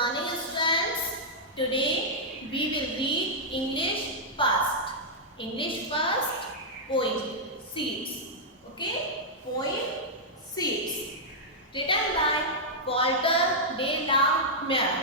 morning students. Today we will read English first. English first poem Seeds. Okay, poem Seeds. Written by Walter de la Mare.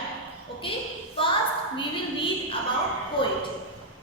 Okay, first we will read about poet.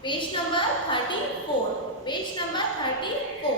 Page number 34. Page number 34.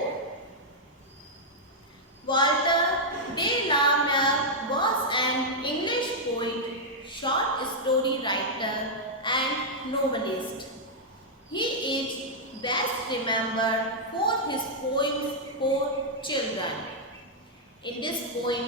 Walter de la Mare was an English poet, short story writer and novelist. He is best remembered for his poems for children. In this poem,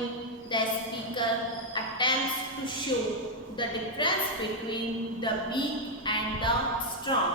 the speaker attempts to show the difference between the weak and the strong.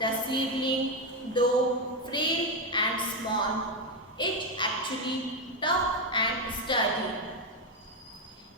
The seedling, though frail and small, it actually tough and sturdy.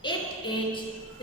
It is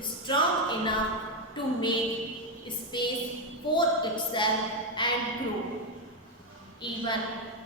strong enough to make space for itself and grow, even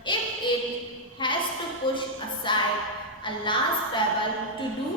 if it has to push aside a large pebble to do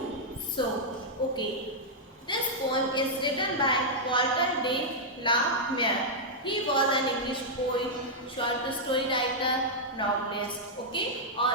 so. Okay, this poem is written by Walter de la Mare. He was an English poet, short story writer, novelist. Okay, और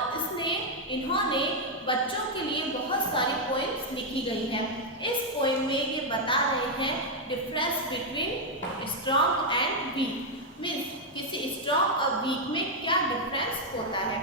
इन्होंने बच्चों के लिए बहुत सारी poems लिखी गई हैं. इस पोएम में ये बता रहे हैं difference between strong and weak. Means किसी स्ट्रॉन्ग और वीक में क्या डिफरेंस होता है.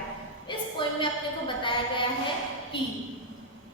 इस पोएम में अपने को बताया गया है कि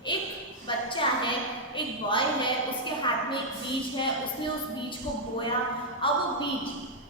एक बच्चा है, एक बॉय है, उसके हाथ में एक बीज है, उसने उस बीज को बोया और वो बीज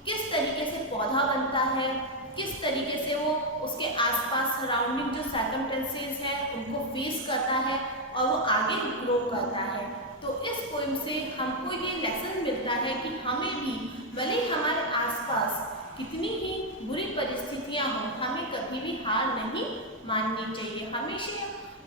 किस तरीके से पौधा बनता है, किस तरीके से वो उसके आसपास सराउंडिंग जो सर्कमस्टेंसेस है उनको फेस करता है और वो आगे ग्रो करता है. तो इस पोएम से हमको ये लेसन मिलता है कि हमें भी भले हमारे आसपास कितनी ही बुरी परिस्थितियां हों, हमें कभी भी हार नहीं माननी चाहिए.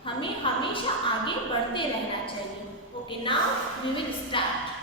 हमें हमेशा आगे बढ़ते रहना चाहिए. Okay, now we will start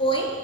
poem.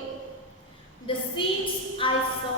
The seeds I sow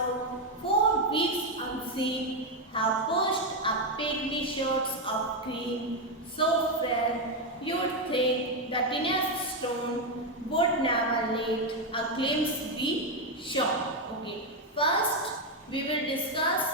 4 weeks unseen have pushed up pygmy shoots of green, so frail you'd think the tiniest stone would never let a glimpse be shown. Okay, first we will discuss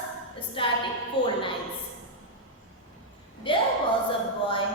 starting 4 lines. There was a boy,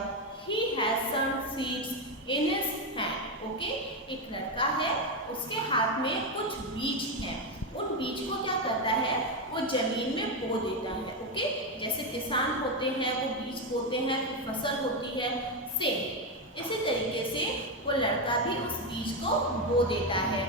he had some seeds in his hand. Okay, एक लड़का है, उसके हाथ में कुछ बीज हैं. उन बीज को क्या करता है, वो जमीन में बो देता है. ओके, जैसे किसान होते हैं वो बीज बोते हैं, फिर फसल होती है, सेम इसी तरीके से वो लड़का भी उस बीज को बो देता है.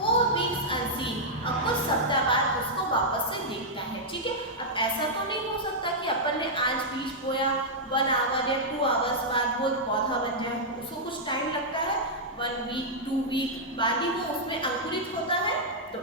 4 weeks unseen, अब कुछ सप्ताह बाद उसको वापस से देखता है. ठीक है, अब ऐसा तो नहीं हो सकता कि अपन ने आज बीज बोया 1 hour या 2 hours बाद वो पौधा बन जाए. उसको कुछ टाइम लगता है, 1 week 2 week बाद ही वो उसमें अंकुरित होता है. तो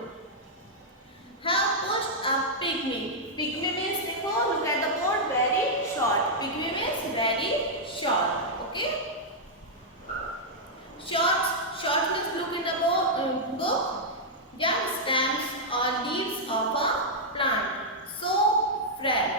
have pushed up pygmy. Pygmy means देखो, look at the board, very short. Pygmy means very short. Okay, short means look in the book. Young stems or leaves of a plant, so frail.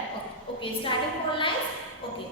Okay, starting 4 lines. Okay,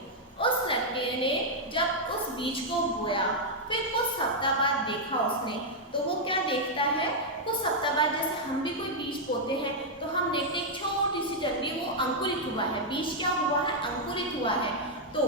उस लड़के ने जब उस बीज को बोया, फिर कुछ सप्ताह बाद देखा उसने, तो वो क्या देखता है, कुछ सप्ताह बाद जैसे हम भी कोई बीज बोते हैं तो हम देखते हैं छोटी सी जगली वो अंकुरित हुआ है. बीज क्या हुआ है, अंकुरित हुआ है. तो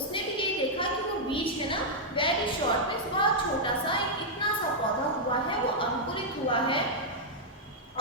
उसने भी ये देखा कि वो बीज है ना, वेरी शॉर्ट में बहुत छोटा सा इतना सा पौधा हुआ है, वो अंकुरित हुआ है.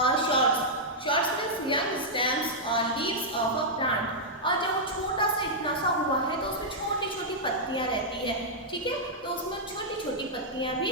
और शॉर्ट्स मीन्स यंग स्टेम्स और लीव्स ऑफ अ प्लांट. और जब वो छोटा सा इतना सा हुआ है तो उसमें छोटी छोटी पत्तियां रहती है. ठीक है, तो उसमें छोटी छोटी पत्तियां भी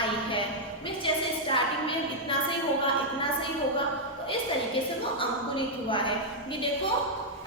आई है. मीन्स जैसे स्टार्टिंग में इतना से ही होगा, इतना से ही होगा, तो इस तरीके से वो अंकुरित हुआ है. ये देखो,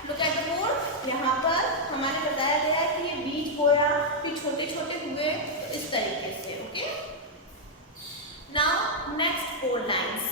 लुक एट द बोर्ड, यहाँ पर हमारे बताया गया है कि ये बीज बोया, फिर छोटे छोटे हुए, तो इस तरीके से. Okay, now next 4 lines.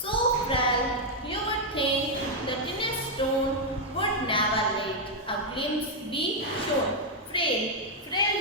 So frail you would think the tiniest stone would never let a glimpse be shown. Frail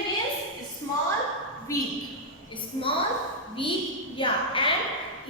means small, weak, yeah, and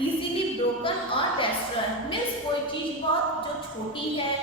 easily broken or destroyed. means कोई चीज बहुत जो छोटी है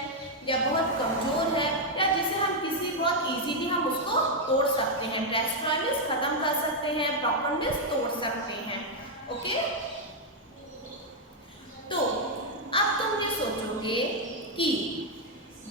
या बहुत कमजोर है या जिसे हम किसी बहुत इजीली हम उसको तोड़ सकते हैं. destroy means खत्म हैं, ब्रोकन मीन्स तोड़ सकते हैं। ओके, तो अब तुम ये सोचोगे कि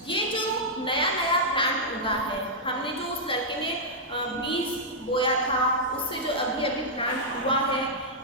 ये जो नया नया प्लांट उगा है, हमने जो उस लड़के ने बीज बोया था उससे जो अभी अभी प्लांट हुआ है,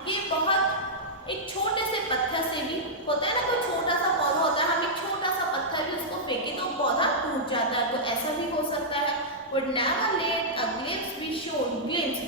ये बहुत एक छोटे से पत्थर से भी होता है ना, कोई छोटा सा पौधा होता है, हम एक छोटा सा पत्थर भी उसको फेंके तो पौधा टूट जाता है, तो ऐसा भी हो सकता है। Would never let a glimpse be shown. Glimpse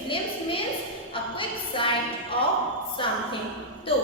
means a quick sight of something. तो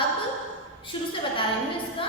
अब शुरू से बता रही हूँ इसका।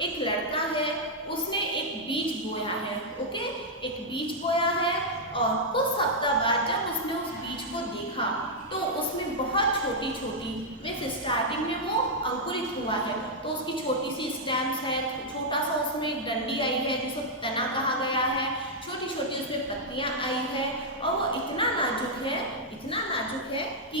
एक लड़का है, उसने एक बीज बोया है। ओके, एक बीज बोया है और कुछ हफ्ता बाद जब उसने उस बीज को देखा तो उसमें बहुत छोटी छोटी मीन्स स्टार्टिंग में वो अंकुरित हुआ है, तो उसकी छोटी सी स्टेम्स है, छोटा सा उसमें डंडी आई है जिसको तना कहा गया है, छोटी छोटी उसमें पत्तियां आई है और वो इतना नाजुक है कि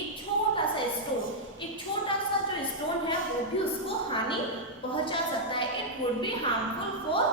एक छोटा सा स्टोन है वो भी उसको हानि पहुंचा सकता है। It would be harmful for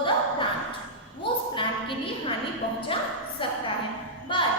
the plant, वो उस प्लांट के लिए हानि पहुंचा सकता है। बट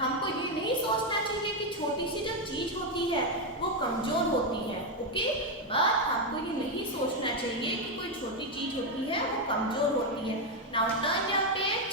हमको ये नहीं सोचना चाहिए कि छोटी सी जो चीज होती है वो कमजोर होती है। ओके, बट हमको ये नहीं सोचना चाहिए कि कोई छोटी चीज होती है वो कमजोर होती है। Now turn your page.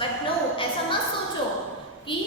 But no, ऐसा मत सोचो कि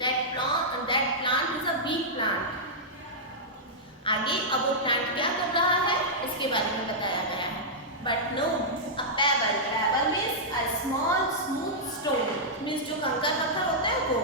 that plant is a weak plant. आगे अब वो प्लांट क्या कर रहा है इसके बारे में बताया गया है। But no, a pebble means a small smooth stone, means जो कंकर पत्थर होता है वो।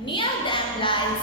Near them lies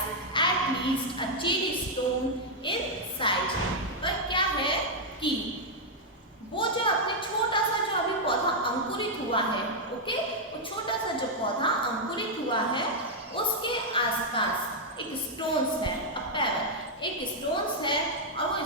at least a cherry stone in size. पर क्या है कि वो जो अपने छोटा सा जो अभी पौधा अंकुरित हुआ है, ओके, वो छोटा सा जो पौधा अंकुरित हुआ है उसके आसपास एक स्टोन्स है, अ पेबल, एक स्टोन्स है और वो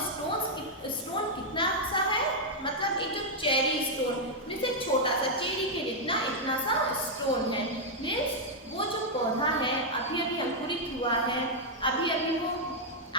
स्टोन कितना सा है, मतलब एक जो चेरी स्टोन मीन्स एक छोटा सा चेरी के जितना इतना सा स्टोन है। मीन्स वो जो पौधा है अभी अभी अंकुरित हुआ है, अभी अभी वो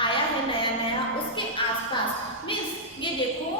आया है नया, उसके आसपास मीन्स ये देखो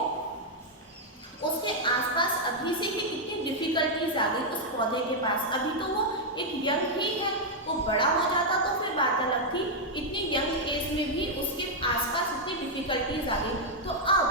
उसके आसपास अभी से ही कितनी डिफिकल्टीज आ गई उस पौधे के पास। अभी तो वो एक यंग ही है, वो बड़ा हो जाता तो फिर बात अलग थी, इतनी यंग एज में भी उसके आसपास इतनी डिफिकल्टीज आ गई। तो अब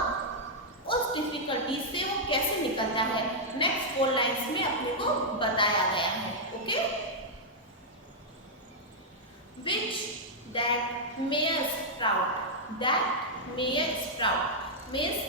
उस डिफिकल्टीज से वो कैसे निकलता है, नेक्स्ट 4 लाइन्स में अपने को बताया गया है। Okay, which that may sprout means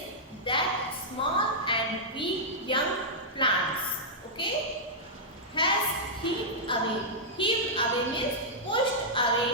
that small and weak young plants, okay, has heaved away means pushed away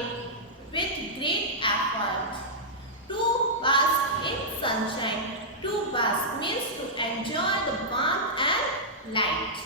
with great effort to bask in sunshine. To bask means to enjoy the warmth and light,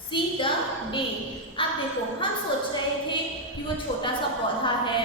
see the day. अब देखो हम सोच रहे थे कि वो छोटा सा पौधा है,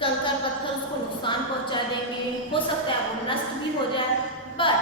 कंकर पत्थर उसको नुकसान पहुंचा देंगे, हो सकता है वो नष्ट भी हो जाए। बट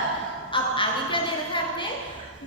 अब आगे क्या दे रखा है आपने,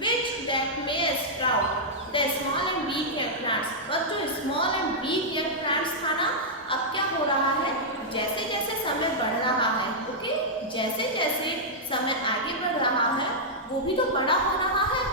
which that may sprout the small and weak young plants। बस जो small and weak young plants था ना, अब क्या हो रहा है, जैसे जैसे समय बढ़ रहा है, ओके, जैसे जैसे समय आगे बढ़ रहा है वो भी तो बड़ा हो रहा है।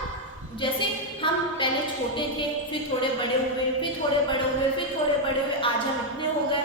जैसे हम पहले छोटे थे, फिर थोड़े बड़े हुए, फिर थोड़े बड़े हुए, फिर थोड़े बड़े हुए, आज हम इतने हो गए।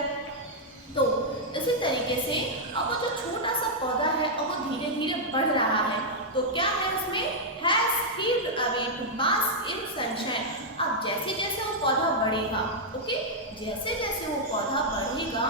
तो इसी तरीके से अब वो जो छोटा सा पौधा है अब वो धीरे धीरे बढ़ रहा है। तो क्या है इसमें, has heaved away to bask in sunshine। अब जैसे जैसे वो पौधा बढ़ेगा, ओके, जैसे जैसे वो पौधा बढ़ेगा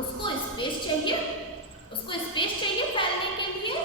उसको स्पेस चाहिए फैलने के लिए।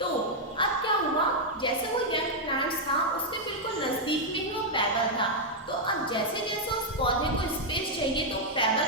तो अब क्या हुआ, जैसे वो यंग प्लांट्स था उसके बिल्कुल नजदीक में ही वो पेबल था, तो अब जैसे जैसे उस पौधे को स्पेस चाहिए तो पेबल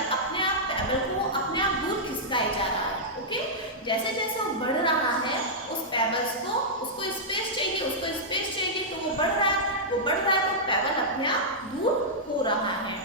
को अपने आप दूर खिसकाए जा रहा है। ओके, जैसे जैसे वो बढ़ रहा है उस पेबल्स को उसको स्पेस चाहिए तो वो बढ़ रहा है तो पेबल अपने आप दूर हो रहा है।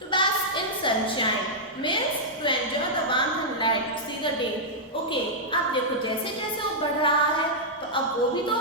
To bask in sunshine means to enjoy the warmth and light, see the day। Okay, अब देखो जैसे जैसे वो बढ़ रहा है तो अब वो भी तो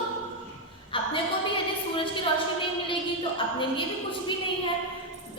अपने को भी यदि सूरज की रोशनी नहीं मिलेगी तो अपने लिए भी कुछ भी नहीं है।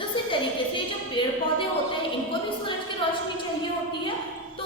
उसी तरीके से जो पेड़ पौधे होते हैं इनको भी सूरज की रोशनी चाहिए होती है। तो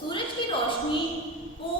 सूरज की रोशनी को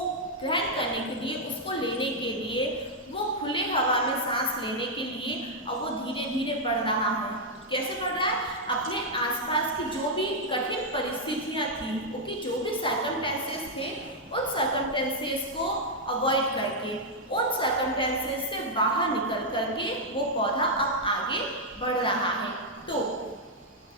ग्रहण करने के लिए, उसको लेने के लिए, वो खुले हवा में सांस लेने के लिए अब वो धीरे धीरे बढ़ रहा है। कैसे बढ़ रहा है? अपने आसपास की जो भी कठिन परिस्थितियां थी, ओके, जो भी सर्कमस्टेंसेस थे, उन सर्कमस्टेंसेस को अवॉइड करके, उन सर्कमस्टेंसेस से बाहर निकल करके वो पौधा अब आगे बढ़ रहा है। तो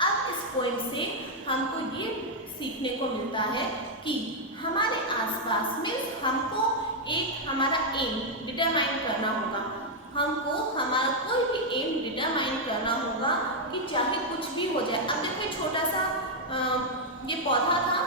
अब इस पोएम से हमको ये सीखने को मिलता है कि हमारे आसपास में हमको एक हमारा एम डिटरमाइन करना होगा। हमको हमारा कोई भी एम डिटरमाइन करना होगा कि चाहे कुछ भी हो जाए। अब देखिए छोटा सा ये पौधा था,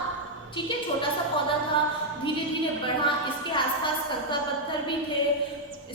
ठीक है, छोटा सा पौधा था, धीरे धीरे बढ़ा, इसके आसपास कंकड़ पत्थर भी थे,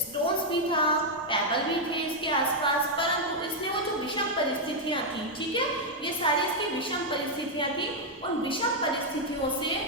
स्टोन्स भी था, पेबल भी थे इसके आसपास, परंतु इसने वो जो विषम परिस्थितियां थी, ठीक है, ये सारी इसकी विषम परिस्थितियां थी, उन विषम परिस्थितियों से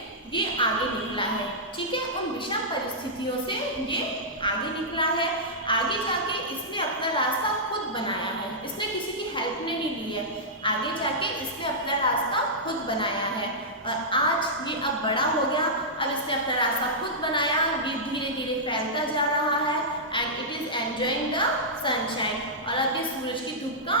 ये आगे निकला है, ठीक है, उन विषम परिस्थितियों से ये आगे निकला है। आगे जाके इसने अपना रास्ता खुद बनाया है, इसने किसी की हेल्प नहीं ली है, आगे जाके इसने अपना रास्ता खुद बनाया है और आज ये अब बड़ा हो गया, अब इसने अपना रास्ता खुद बनाया, ये धीरे धीरे फैलता जा रहा है and it is enjoying the sunshine, और अब ये सूरज की धूप का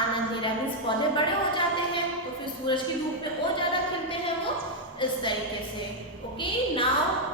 आनंद ले रहा है। मीन्स पौधे बड़े हो जाते हैं तो फिर सूरज की धूप में और ज़्यादा खिलते हैं वो, इस तरीके से। Okay, now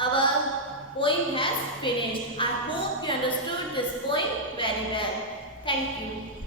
our poem has finished. I hope you understood this poem very well. Thank you.